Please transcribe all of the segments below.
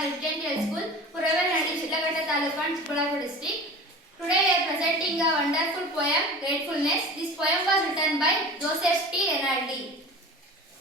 Residential School, Puravanadi, Shitlaghatta Taluka, and Chikkaballapur District. Today we are presenting a wonderful poem, Gratefulness. This poem was written by Joseph T. Renaldi.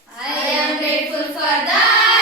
I am grateful for the